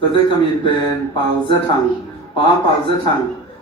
ตัวเด็กก็มีเป็นเป่าเสถังป้าเป่าเสถัง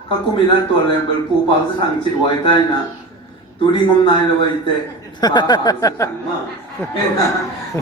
ก็กุมินันตัวเลยเป็นปูเป่าเสถังจิตไว้ได้นะตัวนี้งมนายเลยเตะป้าเป่าเสถังมาเห็นนะ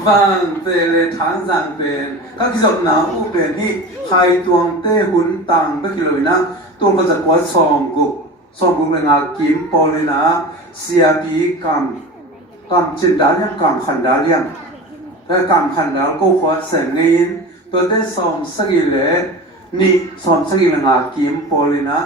บางเตะเลยทางสั่งเป็นก็ที่สุดหนาวผู้เป็นที่ใครตัวเตะหุ่นตังก็คือเลยนะตัวก็จะกวาดซองกุเลยงากิมปอเลยนะเสียปีกำจินดาเลียงกำขันดาเลียงและกำขันดาก็ขวดเสงเงินตัวเด็กสอมสกิเลนี่สอมสกิเลงากิมปอเลยนะ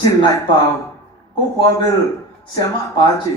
จินไหนเปล่าก็ขวดเบลเสียมาปาจิ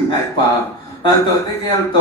นไหนเปล่าตัวเด็กเอลโต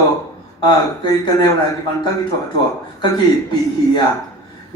เคยกันแนวไหนที่มันก็คิดถั่วก็คิดปีเฮีย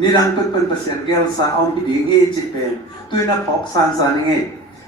นี่รังเป็นเปอร์เซ็นต์เกลสาอมปีดีงี้จิเป็นตัวน่ะพกสานงี้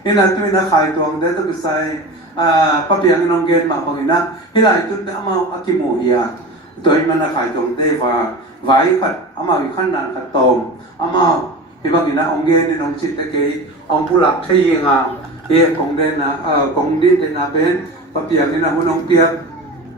นี่นะตัวน่ะขายตัวเด็กต้องใส่ปะเปียงน้องเกณฑ์มาพอกินนะที่ไหนจุดเนี่ยมาอากิโมเฮียตัวมันน่ะขายตรงเด้ว่าไว้ขัดเอามาวิขั้นนั้นขัดตมเอามาที่บางทีนะองเกณฑ์นี่น้องจิตตะเกียองผู้หลักที่ยังอ่ะเฮ้ของเด่นนะของดินเด่นนะเป็นปะเปียงนี่นะหุ่นองเปียก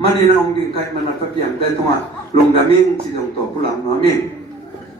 มันนี่นะองดินไก่มันปะเปียงแต่ตัวลงดามิ่งจิตตรงตัวผู้หลักน้อยมิ่ง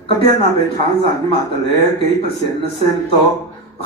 ก็เปียกน่ะเป็นทางสั่งที่มาแต่เลยกี่เปอร์เซ็นต์นะเซนโต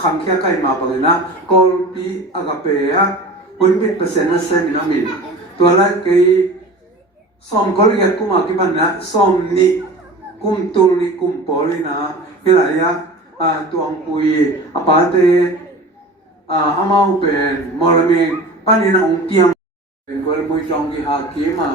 คำแค่ไก่มาปะเลยนะกอลปีอากาเปียคุณเป็นเปอร์เซ็นต์นะเซนนะมินตัวแรกกี่สอมก็เรียกกุมาที่มันนะสอมนี่กุมตูนี่กุมปอลีนะที่ไหนอะตัวองคุยอาปาเตอามาอุเป็นมอลมีปันนี่นะองเตียงเป็นคนมุยจองที่หากีมา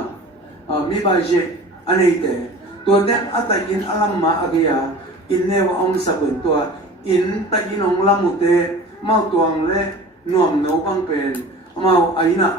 มีบาเจอันนี้เตตัวเด็กอัตยินอัลลัมมาอาเกียอินเนวอมสับเป็นตัวอินตะยินองลามุเตมาตัวงเล่นวมโนบังเป็นมาไอ้น่ะ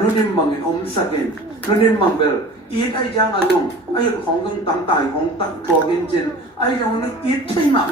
นุ่นิมบังอมสักเองนุ่นิมบังเบลอีดไอ้ยังอาลงไอ้ของกังตั้งตายของตักโปรกินเจนไอ้ยังนึกอีดใช่มา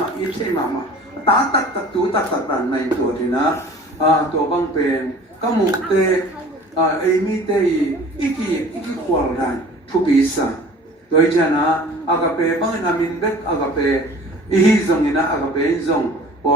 ตาตัดตัวตัดในตัวทีนะตัวบังเป็นก็มุกเตไอ้มีเตอีกขวดได้ทุกปีศาจโดยเฉพาะอากาเปบังนามินเด็กอากาเปอีฮิซงนะอากาเปซงพอ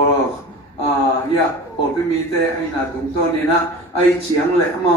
พอพี่มีเตไอ้นาตรงตัวนี้นะไอ้เฉียงเลยมา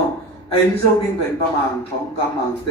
ไอ้นี่จะดิ้งเป็นประมาณของกำลังเต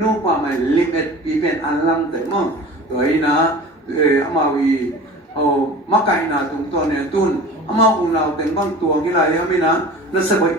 นู่นประมาณลิมิตปีเป็นอันลังเตมั้งตัวนี้นะมาวีมาไก่นาตรงตัวเนี่ยตุนมาอุ่นเราแต่งบางตัวกี่ไรยังไม่นะนั่นสบาย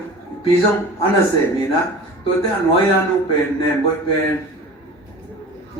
ปีจงอันนั้นเสียมีนะตัวแต่อันน้อยนั่นนู่นเป็นเนี่ยบ่เป็น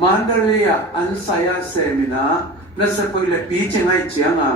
มันเดียอันสายเสียมีนะนั่นสบายเลยปีเชียงไอ้เชียงอ่ะ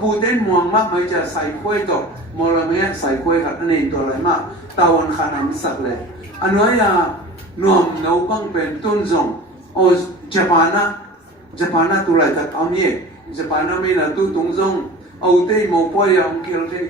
พูดเด่นมองมากไม่จะใส่กล้วยตัวมอลเมียใส่กล้วยกับนั่นเองตัวอะไรมากตาวันขนาดสักเลยอันน้อยนวมนบังเป็นต้นจงโอ้ญี่ปุ่นนะตัวอะไรแต่เอาเนี่ยญี่ปุ่นนะไม่นะตัวตรงจงเอาเต้โมป่วยอย่างเกี่ยวที่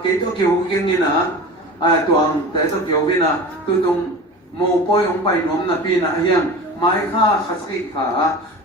เกี่ยวเกี่ยวกันนี่นะตัวแต่ตัวเกี่ยวกันนะตัวตรงโมป่วยของไปนวมนะพี่นะยังไม้ข้าขัดสีขา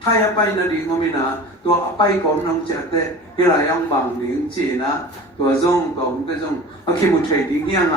ถ้าอย่าไปนะดีก็ไม่นะตัวไปก่อนน้องเจ็ดเตะที่ไรยังบางหนิงจีนะตัวจงตัวผมก็จงคิดมุทรีดิ้งยัง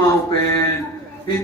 มาเป็นที่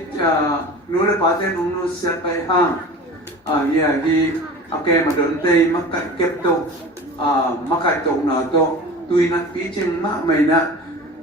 นู้นเลยป้าเต้นู้นเสียไปห้างเนี่ยที่แกมาโดนเตะมาเก็บตัวมาไก่ตกหน้าตัวตุยนักปีจิงมากไหมนะ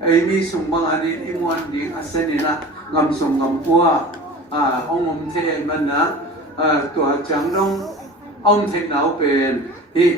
ไอ้มีส่งบางอันนี้อิมวันดีอาเซนี่นะงำส่งงำพัวองค์เทมันนะตัวจังน้ององค์เทนเอาเป็นที่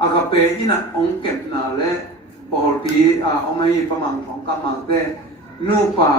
อากาเปยินะองค์เก็บนาเล่พอปีองค์ไม่ประมาณของกำมังเตนูป่า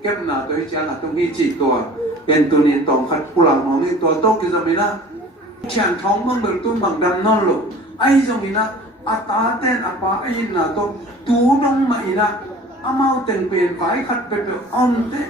เก็บนาตัวที่จะหลักตรงนี้จีตัวเป็นตัวนี้ต้องขัดผู้หลังมองนี่ตัวโตกิจมีนะเชียงท้องเมืองเบิกตุ้มบังดำนอนหลบไอ้จงมีนะอาตาเต้นอาป่าไอ้น่ะตัวตูน้องมาอีนะอามาเต็งเป็นไฟขัดเป็นอมเต้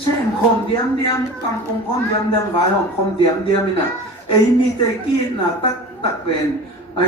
เช่นคมเดียมกำคมเดียมไฟของคมเดียมนี่นะไอ้มีแต่กี้น่ะตักเป็นไอ้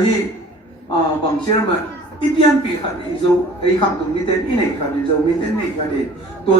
บางเชื่อมันอีเดียนปีขัดอีโซไอ้คำตรงนี้เต้นอีไหนขัดอีโซมีเต้นนี่ขัดตัว